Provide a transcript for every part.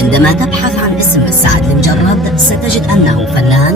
عندما تبحث عن اسم سعد المجرد ستجد أنه فنان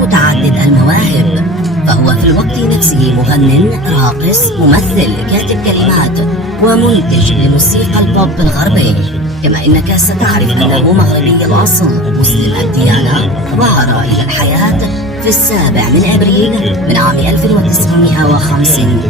متعدد المواهب، فهو في الوقت نفسه مغنٍ، راقص، ممثل، كاتب كلمات، ومنتج لموسيقى البوب الغربي. كما إنك ستعرف أنه مغربي الأصل، مسلم الديانة، ظهر إلى الحياة في 7 أبريل من عام 1985.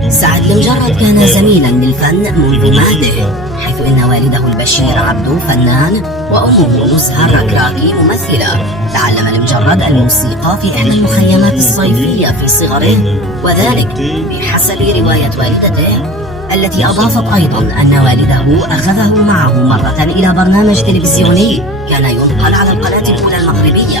سعد المجرد كان زميلا للفن منذ مهده، حيث إن والده البشير عبدو فنان وأمه نزهة الركراكي ممثلة. تعلم المجرد الموسيقى في إحدى المخيمات الصيفية في صغره، وذلك بحسب رواية والدته، التي أضافت أيضا أن والده أخذه معه مرة إلى برنامج تلفزيوني كان ينقل على القناة الأولى المغربية.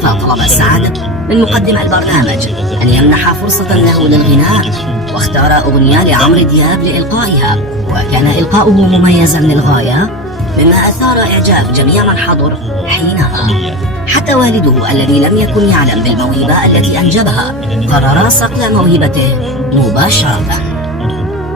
فطلب سعد من مقدم البرنامج أن يمنح فرصة له للغناء، واختار أغنية لعمرو دياب لإلقائها، وكان إلقاؤه مميزا للغاية، مما أثار إعجاب جميع من حضر حينها. حتى والده الذي لم يكن يعلم بالموهبة التي أنجبها قرر صقل موهبته مباشرة.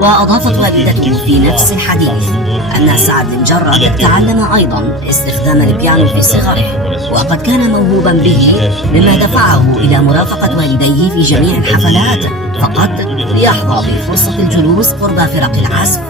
وأضافت والدته في نفس الحديث أن سعد المجرد تعلم أيضا استخدام البيانو في صغره، وقد كان موهوبا به، مما دفعه إلى مرافقة والديه في جميع الحفلات فقط ليحظى بفرصة الجلوس قرب فرق العزف.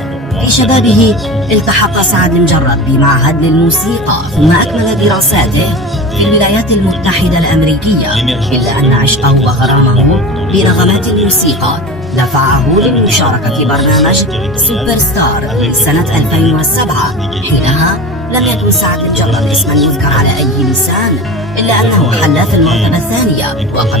في شبابه التحق سعد المجرد بمعهد للموسيقى، ثم أكمل دراساته في الولايات المتحدة الأمريكية، إلا أن عشقه وغرامه بنغمات الموسيقى دفعه للمشاركة في برنامج سوبر ستار سنة 2007. حينها لم يكن سعد المجرد اسما يذكر على أي لسان، إلا أنه حل في المرتبة الثانية وقد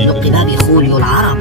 لقب بخوليو العرب.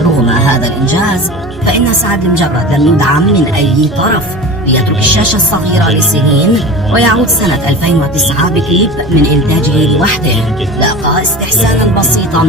رغم هذا الإنجاز فإن سعد المجرد لم يدعم من أي طرف ليترك الشاشة الصغيرة لسنين، ويعود سنة 2009 بكليب من إنتاجه لوحده لاقى استحسانا بسيطا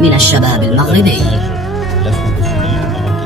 من الشباب المغربي.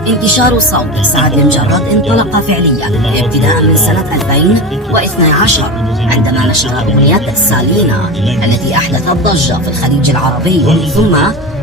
انتشار صوت سعد المجرد انطلق فعليا ابتداء من سنة 2012 عندما نشر أغنية سالينا التي أحدثت ضجة في الخليج العربي، ثم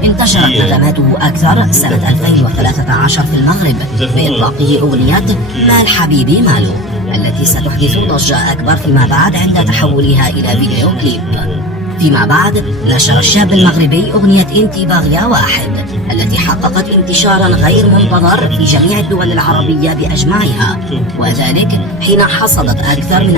انتشرت نغماته أكثر سنة 2013 في المغرب بإطلاقه أغنية مال حبيبي مالو، التي ستحدث ضجة أكبر فيما بعد عند تحولها إلى فيديو كليب. فيما بعد نشر الشاب المغربي أغنية انتي باغية واحد، التي حققت انتشارا غير منتظر في جميع الدول العربية بأجمعها، وذلك حين حصدت أكثر من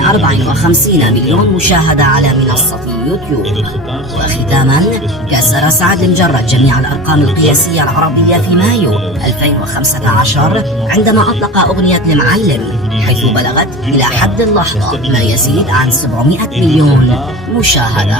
54 مليون مشاهدة على منصة يوتيوب. وختاما كسر سعد المجرد جميع الأرقام القياسية العربية في مايو 2015 عندما أطلق أغنية المعلم، حيث بلغت إلى حد اللحظة ما يزيد عن 700 مليون مشاهدة.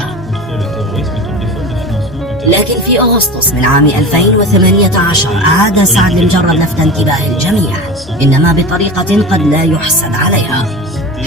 لكن في أغسطس من عام 2018 أعاد سعد المجرد لفت انتباه الجميع، إنما بطريقة قد لا يحسد عليها،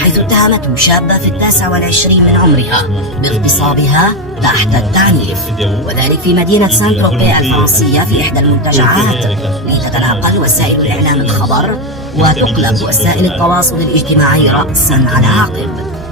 حيث اتهمته شابة في 29 من عمرها باغتصابها تحت التعنيف، وذلك في مدينة سان تروبي الفرنسية في إحدى المنتجعات، لتتناقل وسائل الإعلام الخبر وتقلب وسائل التواصل الاجتماعي رأسا على عقب،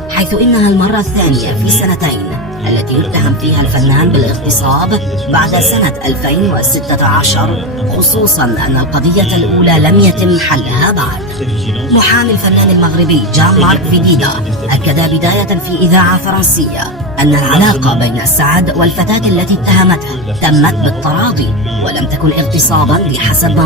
حيث إنها المرة الثانية في سنتين التي يتهم فيها الفنان بالاغتصاب بعد سنة 2016، خصوصا أن القضية الأولى لم يتم حلها بعد. محامي الفنان المغربي جان مارك فيديدا أكد بداية في إذاعة فرنسية أن العلاقة بين سعد والفتاة التي اتهمته تمت بالتراضي ولم تكن اغتصابا بحسب ما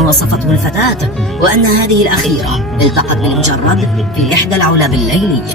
وصفته الفتاة، وأن هذه الأخيرة التقت بالمجرد في إحدى العلب الليلية.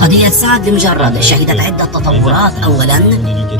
قضية سعد المجرد شهدت عدة تطورات. أولا،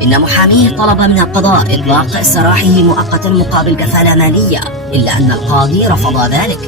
إن محاميه طلب من القضاء إطلاق سراحه مؤقتا مقابل كفالة مالية، إلا أن القاضي رفض ذلك،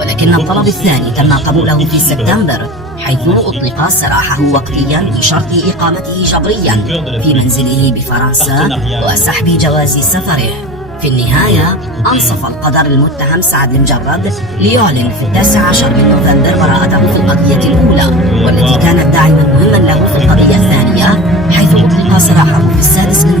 ولكن الطلب الثاني تم قبوله في سبتمبر، حيث أطلق سراحه وقتيا بشرط إقامته جبريا في منزله بفرنسا وسحب جواز سفره. في النهاية أنصف القدر المتهم سعد المجرد ليعلن في 19 من نوفمبر براءته في القضية الأولى، والتي كانت داعما مهما له في القضية الثانية، حيث أطلق سراحه في 6 من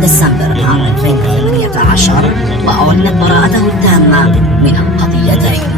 ديسمبر عام 2018 وأعلنت براءته التامة من القضيتين.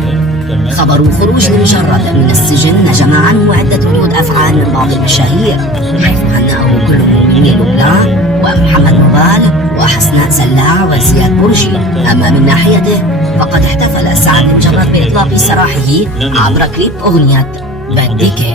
خبر خروج المجرد من السجن نجم عنه عدة ردود أفعال من بعض المشاهير، حيث هنأه كلهم من لبنان ومحمد نوبال وحسناء سلاع وزياد برجي. أما من ناحيته فقد احتفل سعد المجرد بإطلاق سراحه عبر كليب أغنية بنديكي.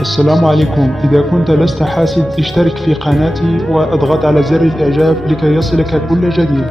السلام عليكم. إذا كنت لست حاسد اشترك في قناتي واضغط على زر الإعجاب لكي يصلك كل جديد.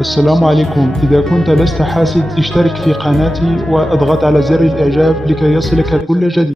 السلام عليكم. إذا كنت لست حاسد اشترك في قناتي واضغط على زر الإعجاب لكي يصلك كل جديد.